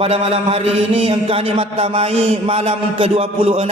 pada malam hari ini engkau nikmat tamai malam ke-26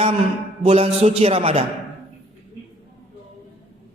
bulan suci Ramadan.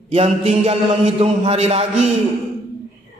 Yang tinggal menghitung hari lagi,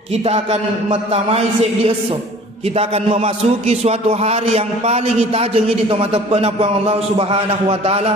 kita akan metamai di esok. Kita akan memasuki suatu hari yang paling itajeng di mata penapang Allah Subhanahu wa taala,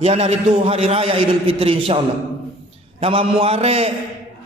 yang hari itu hari raya Idul Fitri insyaallah. Nama muare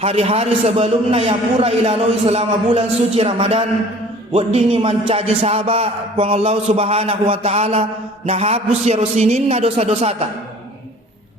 hari-hari sebelumnya yang pura ilaloi selama bulan suci Ramadan. Wadini mancaji sahabat pang Allah Subhanahu wa taala na hapus ya rosininna dosa-dosa ta.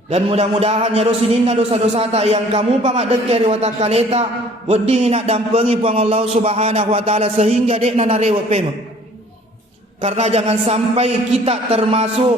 Dan mudah-mudahan ya rosininna dosa-dosa ta yang kamu pamak dekeri watak kaleta wadini nak dampengi pang Allah Subhanahu wa taala sehingga dek na narewa pema. Karena jangan sampai kita termasuk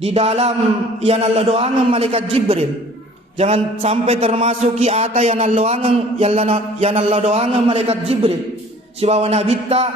di dalam yang Allah doangan malaikat Jibril. Jangan sampai termasuk ki ata yang Allah doangan malaikat Jibril. Sibawa Nabi tak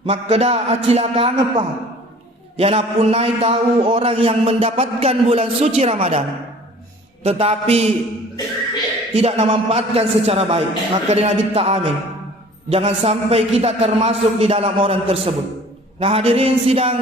makada acilaka ngapa yang pun naik tahu orang yang mendapatkan bulan suci Ramadan tetapi tidak memanfaatkan secara baik, maka Nabi tak amin. Jangan sampai kita termasuk di dalam orang tersebut. Nah hadirin sidang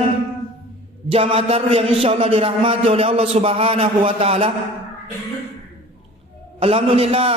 jamaah tarawih yang insyaallah dirahmati oleh Allah Subhanahu wa taala. Alhamdulillah,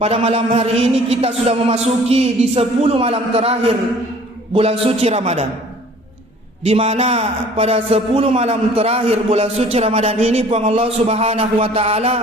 pada malam hari ini kita sudah memasuki di 10 malam terakhir bulan suci Ramadan. Di mana pada 10 malam terakhir bulan suci Ramadan ini Allah Subhanahu wa taala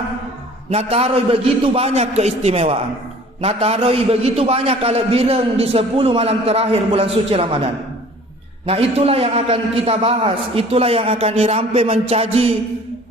nataroi begitu banyak keistimewaan. Nataroi begitu banyak kelebihan di 10 malam terakhir bulan suci Ramadan. Nah itulah yang akan kita bahas, itulah yang akan irampe mencaji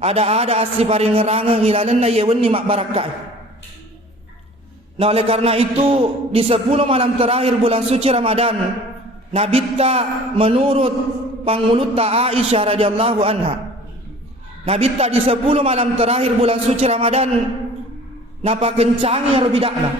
ada asiparing ngerangeng ilalenna yewenni mak barakah. Nah oleh karena itu di 10 malam terakhir bulan suci Ramadan, Nabi ta menurut panguluta Aisyah radhiyallahu anha, Nabi ta di 10 malam terakhir bulan suci Ramadan napa kencangnya robidakna.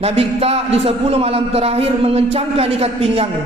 Nabi ta di 10 malam terakhir mengencangkan ikat pinggangnya.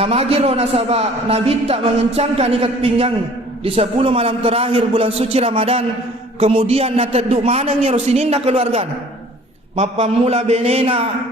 Nah magiro nasaba Nabi ta mengencangkan ikat pinggangnya di 10 malam terakhir bulan suci Ramadan. Kemudian na teduk manangnya rosininna keluarga mapa mula benena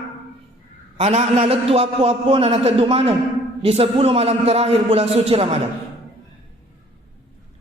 anak-anak letu apa-apa na teduk manang di 10 malam terakhir bulan suci Ramadan.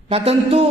Nah tentu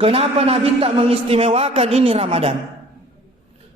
kenapa Nabi tak mengistimewakan ini Ramadan?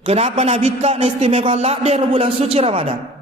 Kenapa Nabi tak mengistimewakan lakdir bulan suci Ramadan?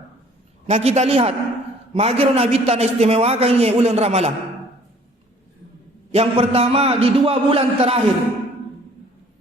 Nah kita lihat magiro Nabi tak mengistimewakan ini ulang Ramadan. Yang pertama di 2 bulan terakhir,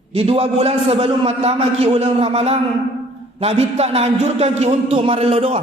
di 2 bulan sebelum matama ki ulang Ramadan, Nabi tak anjurkan ki untuk marelo doa,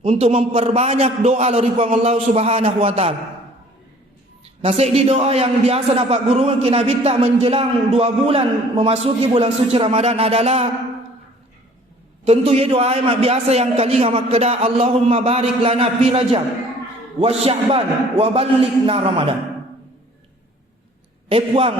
untuk memperbanyak doa dari Allah Subhanahu wa taala. Nah di doa yang biasa dapat guru ki Nabi tak menjelang 2 bulan memasuki bulan suci Ramadan adalah tentu ya doa yang biasa yang kali makada Allahumma barik lana fi Rajab wa Sya'ban wa ballighna Ramadan. Puang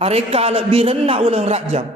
areka lebih rendah ulang Rajab,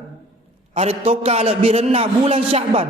are toka lebih rendah bulan Sya'ban,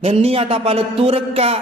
dan niat apa leturka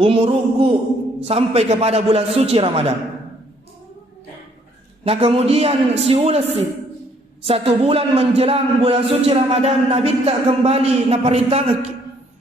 umurku sampai kepada bulan suci Ramadan. Nah kemudian si ulasi 1 bulan menjelang bulan suci Ramadan, Nabi tak kembali naparitang,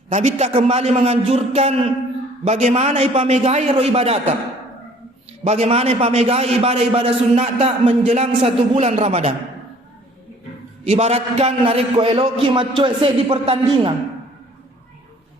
Nabi tak kembali menganjurkan bagaimana ipamegai ro ibadata. Bagaimana pamegai ibadah-ibadah sunnah tak menjelang 1 bulan Ramadan. Ibaratkan nariko eloki macoe di pertandingan.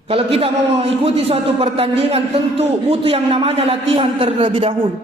Kalau kita mau mengikuti suatu pertandingan tentu butuh yang namanya latihan terlebih dahulu.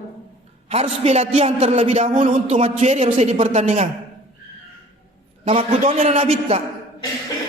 Harus latihan terlebih dahulu untuk macoe harus di pertandingan. Nama kutonya Nabi tak.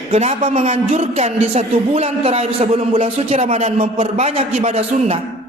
Kenapa menganjurkan di 1 bulan terakhir sebelum bulan suci Ramadan memperbanyak ibadah sunnah?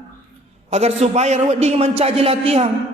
Agar supaya ding mencaji latihan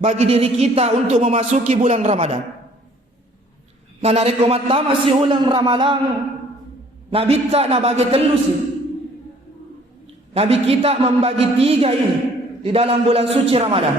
bagi diri kita untuk memasuki bulan Ramadan. Nah narekomat masih ulang Ramadan, Nabi tak nak bagi telusi. Nabi kita membagi 3 ini di dalam bulan suci Ramadan.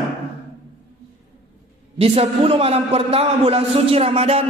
Di 10 malam pertama bulan suci Ramadan,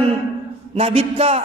Nabi tak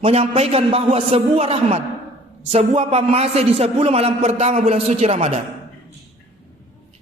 menyampaikan bahawa sebuah rahmat, sebuah pamase di 10 malam pertama bulan suci Ramadan.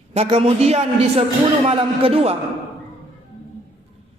Nah kemudian di 10 malam kedua,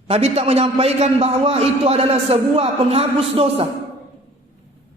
Nabi tak menyampaikan bahawa itu adalah sebuah penghapus dosa.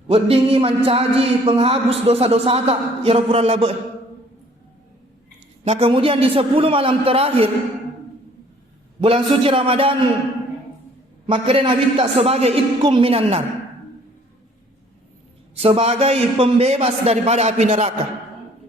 Wedingi mencaji penghapus dosa-dosa tak ira pura labe. Nah kemudian di 10 malam terakhir bulan suci Ramadan, maka Nabi tak sebagai itkum minan nar, sebagai pembebas daripada api neraka.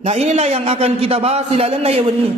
Nah inilah yang akan kita bahas ilalana ya ini.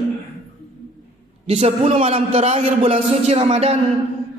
Di 10 malam terakhir bulan suci Ramadan,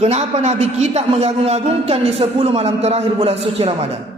kenapa Nabi kita mengagung-agungkan di 10 malam terakhir bulan suci Ramadan?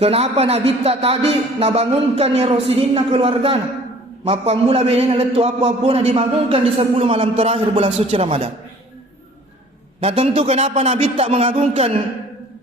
Kenapa Nabi tak tadi nabangunkan ya Rasulina keluargana? Mapa mula benena letu apa-apa na dibangunkan di 10 malam terakhir bulan suci Ramadan. Nah tentu kenapa Nabi tak mengagungkan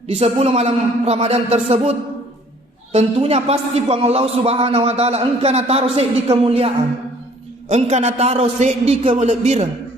di 10 malam Ramadan tersebut? Tentunya pasti puang Allah Subhanahu wa taala engkau na taruh di kemuliaan, engkau na taruh di kelebihan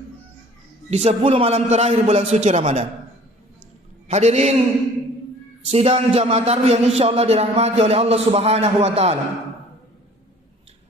di 10 malam terakhir bulan suci Ramadan. Hadirin sidang jamaah tarawih yang insyaallah dirahmati oleh Allah Subhanahu wa taala.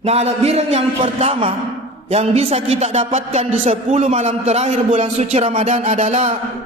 Nah, lebiran yang pertama yang bisa kita dapatkan di 10 malam terakhir bulan suci Ramadan adalah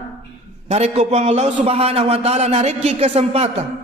nareko puang Allah Subhanahu wa taala nareki kesempatan.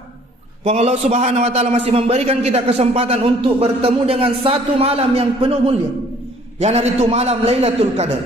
Puang Allah Subhanahu wa taala masih memberikan kita kesempatan untuk bertemu dengan satu malam yang penuh mulia, yang itu malam Lailatul Qadar.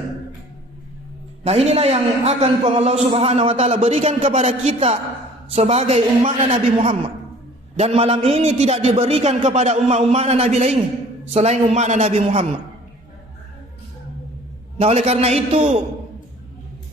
Nah, inilah yang akan puang Allah Subhanahu wa taala berikan kepada kita sebagai umat Nabi Muhammad. Dan malam ini tidak diberikan kepada umat-umat Nabi lainnya selain umat Nabi Muhammad. Nah oleh karena itu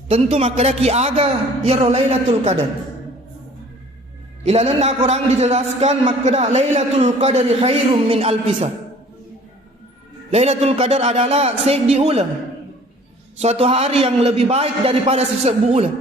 tentu makalaki aga ya Lailatul Qadar. Ilalanna Quran dijelaskan makna Lailatul Qadar khairum min alfisa. Lailatul Qadar adalah seribu ulang, suatu hari yang lebih baik daripada 1000 bulan.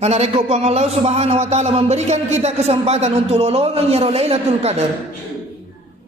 Karena rekopang Allah Subhanahu wa taala memberikan kita kesempatan untuk lolongan ya Lailatul Qadar,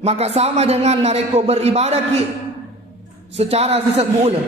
maka sama dengan nareko beribadah ki secara 1000 bulan.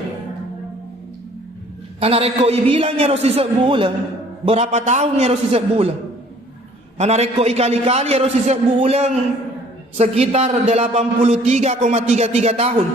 Karena reko ibilang ya 1000 bulan, berapa tahun ya 1000 bulan. Karena reko ikali-kali ya 1000 bulan sekitar 83,33 tahun.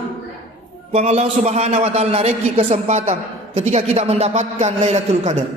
Puang Allah Subhanahu wa taala nareki kesempatan ketika kita mendapatkan Lailatul Qadar.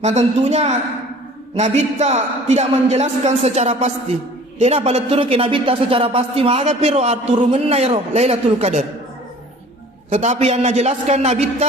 Nah tentunya Nabi tidak menjelaskan secara pasti. Tidak pada turun ke Nabi secara pasti maka pero turun nairo Lailatul Qadar. Tetapi yang menjelaskan Nabi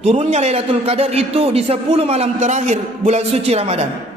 turunnya Lailatul Qadar itu di 10 malam terakhir bulan suci Ramadan.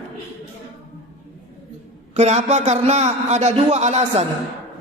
Kenapa? Karena ada dua alasan.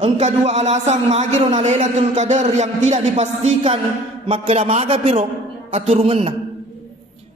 Engka dua alasan magiruna Lailatul Qadar yang tidak dipastikan maka maga pero aturungenna.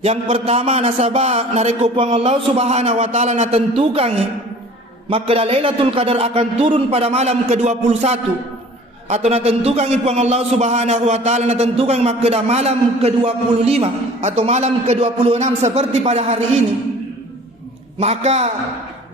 Yang pertama nasabah nareko puang Allah Subhanahu wa taala na tentukan maka Lailatul Qadar akan turun pada malam ke-21 atau na tentukan puang Allah Subhanahu wa taala na tentukan maka malam ke-25 atau malam ke-26 seperti pada hari ini. Maka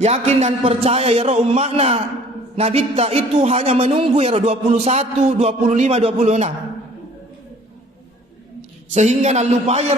yakin dan percaya ya umatna Nabi itu hanya menunggu ya 21, 25, 26 sehingga na lupa ya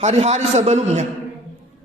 hari-hari sebelumnya.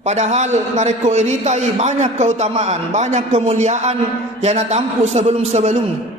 Padahal nareko iritai banyak keutamaan, banyak kemuliaan yang natampu sebelum-sebelumnya.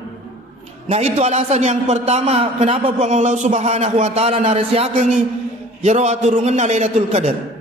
Nah itu alasan yang pertama kenapa puang Allah Subhanahu wa taala naresiakeun jero aturungeunna Lailatul Qadar.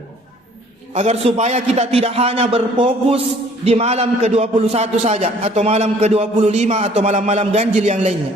Agar supaya kita tidak hanya berfokus di malam ke-21 saja atau malam ke-25 atau malam-malam ganjil yang lainnya.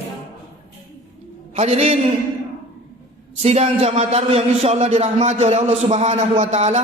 Hadirin sidang jamaah tarawih yang insyaallah dirahmati oleh Allah Subhanahu wa taala.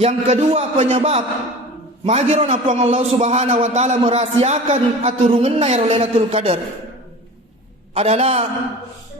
Yang kedua penyebab magirona puang Allah Subhanahu wa taala merahasiakan aturungeunna ya Lailatul Qadar adalah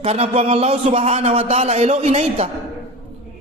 karena puang Allah Subhanahu wa taala elo inaita.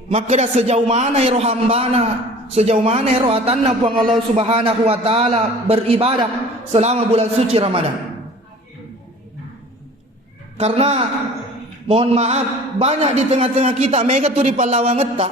Maka sejauh mana ya hambana, sejauh mana ya atanna puang Allah Subhanahu wa taala beribadah selama bulan suci Ramadan. Karena mohon maaf, banyak di tengah-tengah kita mega turi palawang eta.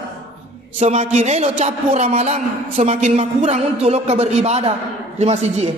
Semakin elo capu ramalan, semakin makurang untuk lo beribadah di masjid.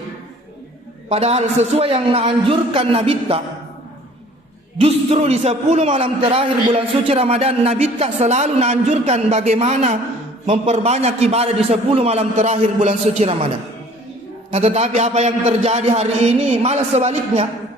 Padahal sesuai yang naanjurkan Nabi justru di 10 malam terakhir bulan suci Ramadan Nabi selalu naanjurkan bagaimana memperbanyak ibadah di 10 malam terakhir bulan suci Ramadan. Nah tetapi apa yang terjadi hari ini malah sebaliknya.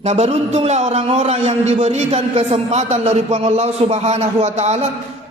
Nah beruntunglah orang-orang yang diberikan kesempatan dari Puang Allah Subhanahu wa taala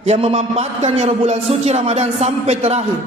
yang memampatkan ya bulan suci Ramadan sampai terakhir,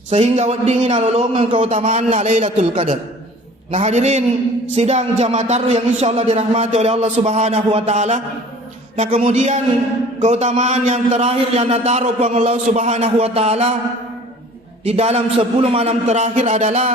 sehingga wedding ina lolongan keutamaan Lailatul Qadar. Nah hadirin sidang jamaah taruh yang insyaallah dirahmati oleh Allah Subhanahu wa taala. Nah kemudian keutamaan yang terakhir yang nataruh Allah Subhanahu wa taala di dalam 10 malam terakhir adalah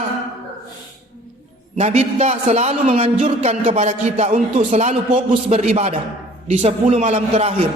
Nabi tak selalu menganjurkan kepada kita untuk selalu fokus beribadah di 10 malam terakhir.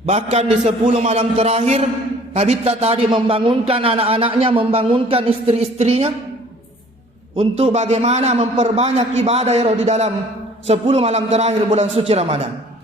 Bahkan di 10 malam terakhir Nabi tak tadi membangunkan anak-anaknya, membangunkan istri-istrinya untuk bagaimana memperbanyak ibadah ya di dalam 10 malam terakhir bulan suci Ramadan.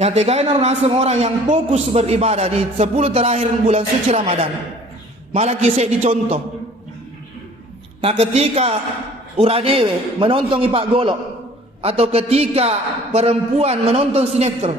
Yang tegainar nasem orang yang fokus beribadah di 10 terakhir bulan suci Ramadan. Malah kisah dicontoh. Nah ketika uradewe menonton ipak golok, atau ketika perempuan menonton sinetron,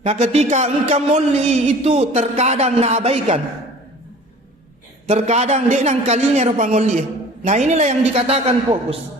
nah ketika engkau moli itu terkadang nak abaikan, terkadang dia nang kalinya rupa ngoli. Nah inilah yang dikatakan fokus.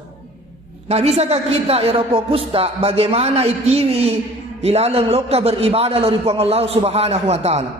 Nah bisakah kita ya fokus tak bagaimana itiwi ilalang loka beribadah lori puang Allah Subhanahu wa taala.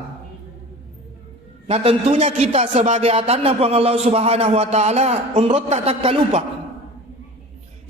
Nah tentunya kita sebagai atanna puang Allah Subhanahu wa taala unrot tak kalupa.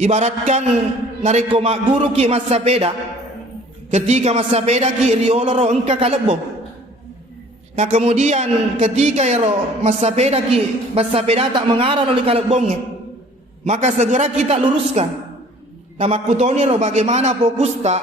Ibaratkan nareko mak guru ki mas sepeda, ketika mas sepeda ki rioloro engka kalebo. Nah kemudian ketika ero mas sepeda tak mengarah oleh kalebongnya, maka segera kita luruskan. Nah makutoni ro bagaimana fokus tak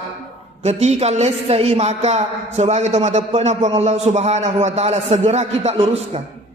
ketika lestai, maka sebagai tomatepena puang Allah Subhanahu wa taala segera kita luruskan.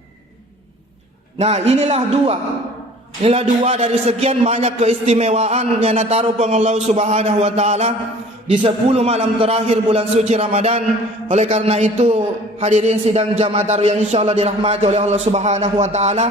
Nah inilah dua dari sekian banyak keistimewaan yang nataruh puang Allah Subhanahu wa taala di 10 malam terakhir bulan suci Ramadan. Oleh karena itu hadirin sidang jamaah taruh yang insyaallah dirahmati oleh Allah Subhanahu wa taala,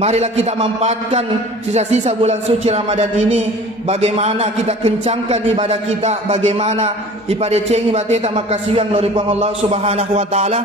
marilah kita manfaatkan sisa-sisa bulan suci Ramadan ini. Bagaimana kita kencangkan ibadah kita, bagaimana ibadah cengi bateta makasiwang lori puang Allah Subhanahu wa taala,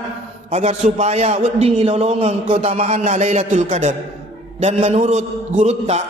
agar supaya wedding ilolongan keutamaan Lailatul Qadar. Dan menurut guru tak,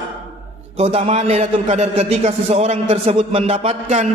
keutamaan Lailatul Qadar ketika seseorang tersebut mendapatkan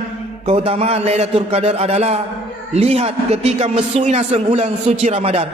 keutamaan Lailatul Qadar adalah lihat ketika mesuina bulan suci Ramadan.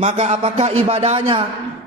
Maka apakah ibadahnya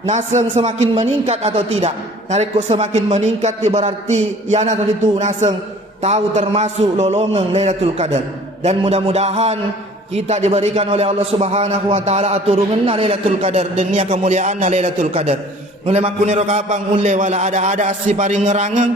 naseng semakin meningkat atau tidak? Nareko semakin meningkat berarti yana itu naseng tahu termasuk lolongan Lailatul Qadar. Dan mudah-mudahan kita diberikan oleh Allah Subhanahu wa taala aturungan Lailatul Qadar dan nia kemuliaan Lailatul Qadar. Nule makuniro kapang unle wala ada asi paring ngerangan.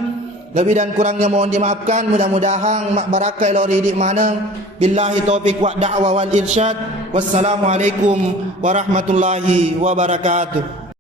Lebih dan kurangnya mohon dimaafkan. Mudah-mudahan barakah elori di mana. Billahi taufik wa da'wa wal irsyad. Wassalamualaikum warahmatullahi wabarakatuh.